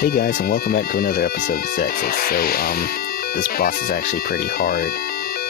Hey guys, and welcome back to another episode of Xexyz. So, this boss is actually pretty hard.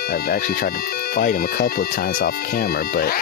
I've actually tried to fight him a couple of times off camera, but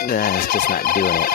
it's just not doing it.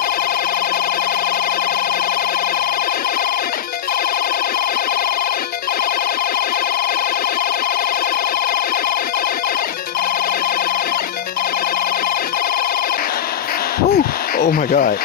Woo! Oh my god.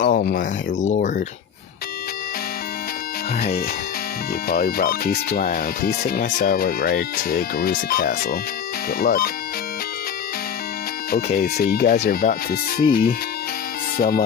Oh my lord. Alright, you probably brought peace to my island. Please take my sailboat ride to Xexyz Castle. Good luck. Okay, so you guys are about to see some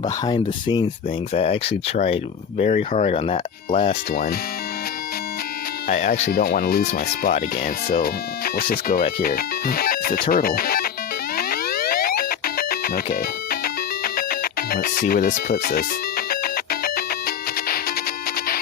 behind the scenes things. I actually tried very hard on that last one. I actually don't want to lose my spot again, so let's just go back here. It's the turtle. Okay. Let's see where this puts us.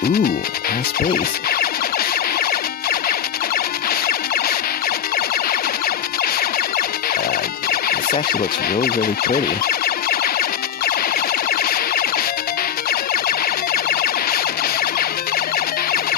Ooh, nice space. This actually looks really, really pretty.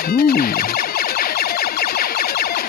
Ooh.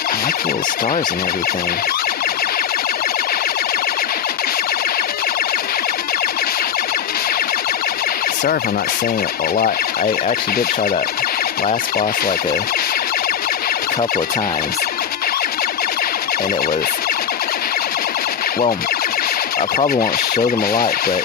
I like the little stars and everything. Sorry if I'm not saying it a lot. I actually did try that last boss like a couple of times. And it was... Well, I probably won't show them a lot, but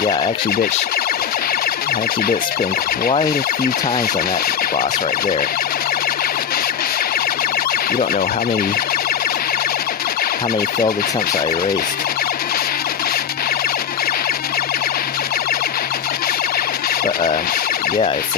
yeah, I actually did spend quite a few times on that boss right there. You don't know how many failed attempts I erased. But, yeah, it's,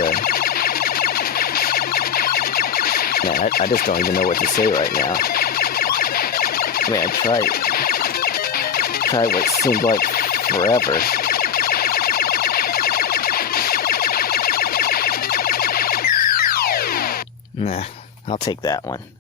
man, I just don't even know what to say right now. I mean, I tried what seemed like forever. Nah, I'll take that one.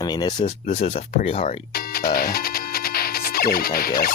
I mean, this is a pretty hard, state, I guess.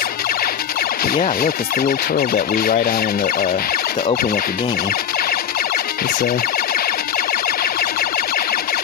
But yeah, look, it's the little turtle that we ride on in the opening of the game. It's,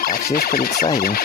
actually, it's pretty exciting.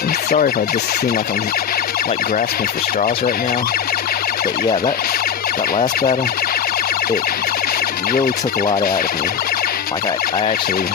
I'm sorry if I just seem like I'm, like, grasping for straws right now. But yeah, that last battle, it really took a lot out of me. Like, I actually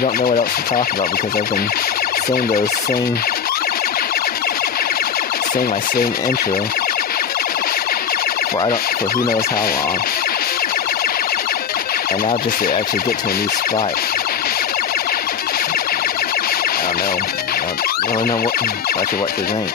don't know what else to talk about because I've been saying my same intro for who knows how long. And now just to actually get to a new spot, I don't know. I don't really know what to think.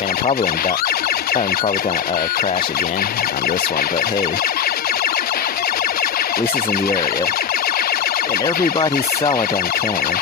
And I'm probably gonna crash again on this one, but hey, at least it's in the area, and everybody's solid on camera.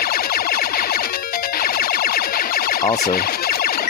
Also,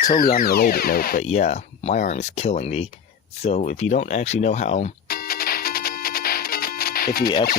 totally unrelated note, but yeah, my arm is killing me. So if you actually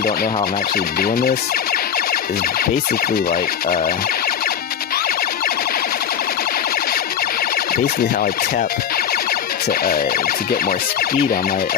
don't know how I'm actually doing this, is basically like basically how I tap to get more speed on my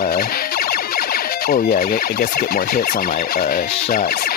well, yeah, I guess to get more hits on my shots.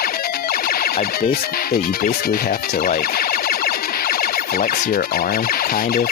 You basically have to like flex your arm kind of,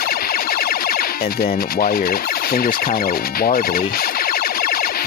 and then while your fingers kind of warbly,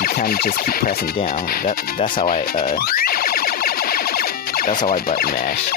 you kind of just keep pressing down. That's how I button mash.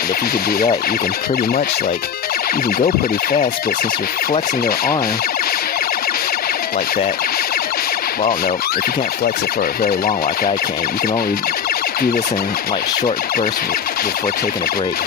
And if you can do that, you can pretty much you can go pretty fast, but since you're flexing your arm like that, well, no, if you can't flex it for very long like I can, you can only do this in like short bursts before taking a break.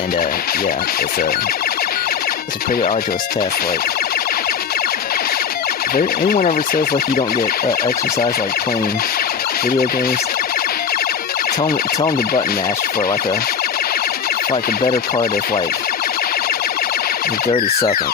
And yeah, it's a pretty arduous test. Like, if anyone ever says like you don't get exercise like playing video games, tell them to button mash for like a better part of like for 30 seconds.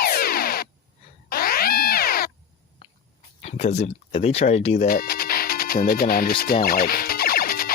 Because if they try to do that, then they're gonna understand like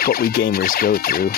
what we gamers go through.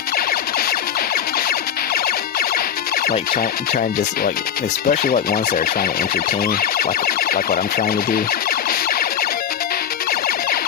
Like trying just like, especially like ones that are trying to entertain, like what I'm trying to do.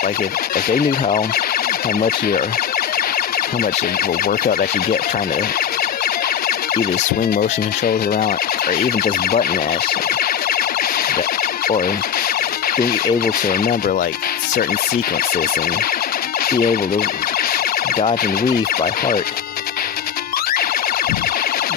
Like if they knew how much of a workout that you get trying to either swing motion controls around or even just button mash, or being able to remember like certain sequences and be able to dodge and weave by heart.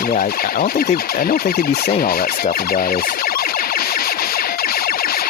Yeah, I don't think they'd be saying all that stuff about us.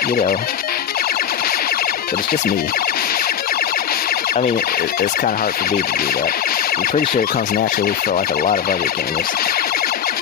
You know. But it's just me. I mean, it's kind of hard for me to do that. I'm pretty sure it comes naturally for like a lot of other gamers.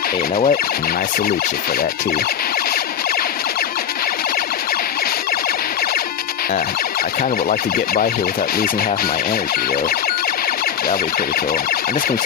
Hey, you know what? I salute you for that too. I kind of would like to get by here without losing half of my energy, though. That'll be pretty cool. I'm just gonna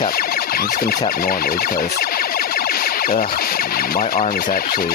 tap normally because, my arm is actually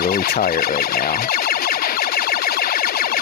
really tired right now.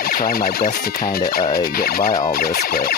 I'm trying my best to kind of get by all this, but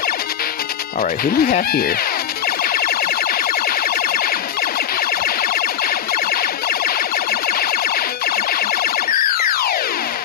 all right, who do we have here?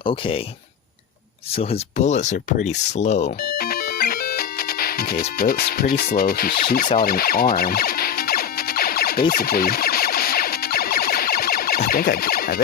Okay, so his bullets are pretty slow. Okay, his bullets are pretty slow. He shoots out an arm. Basically, I think I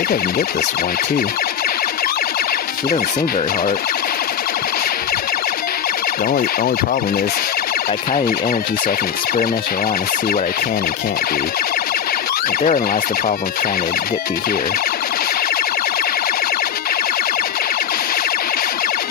can get this one too. She doesn't seem very hard. The only problem is I kind of need energy so I can experiment around and see what I can and can't do. But therein lies the problem of trying to get through here.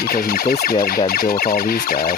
Because you basically have got to deal with all these guys.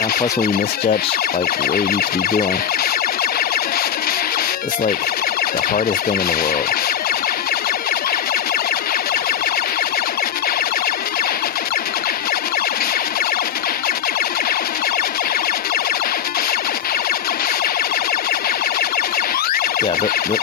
And plus when you misjudge like what you need to be doing, it's like the hardest thing in the world. Yeah,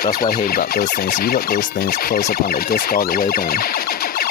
that's what I hate about those things. If you let those things close up on the disc all the way, then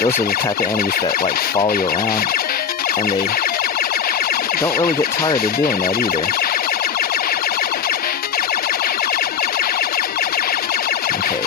those are the type of enemies that like follow you around, and they don't really get tired of doing that either. Okay.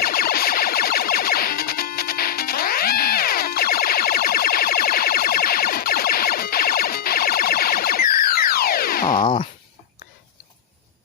Aw.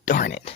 Darn it.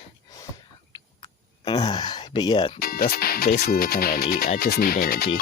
But yeah, that's basically the thing I need. I just need energy.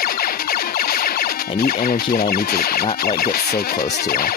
I need energy and I need to not like get so close to him.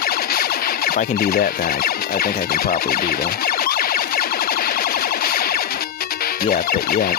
If I can do that, then I think I can probably beat him. Yeah, but yeah,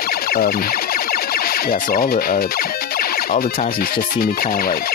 yeah. So all the times he's just seen me kind of like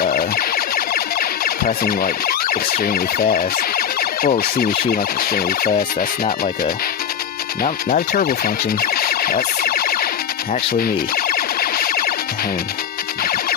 pressing like extremely fast. Well, see me shooting like extremely fast. That's not like not a turbo function. That's actually me.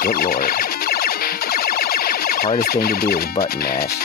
Good lord. Hardest thing to do is button mash.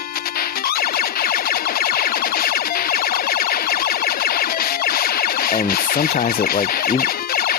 And sometimes it like,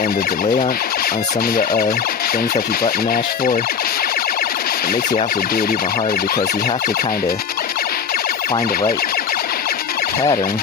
and the delay on some of the things that you button mash for, it makes you have to do it even harder because you have to kind of find the right pattern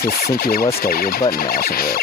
to sync your what's that you're button mashing with.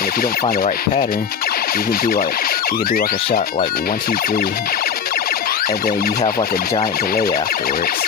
And if you don't find the right pattern, you can do like a shot like 1, 2, 3, and then you have like a giant delay afterwards.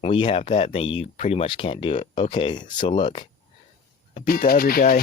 When you have that, then you pretty much can't do it. Okay, so look, I beat the other guy.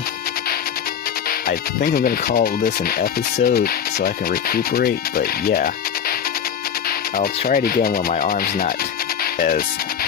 I think I'm gonna call this an episode so I can recuperate, but yeah, I'll try it again when my arm's not as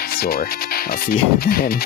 sore. I'll see you then.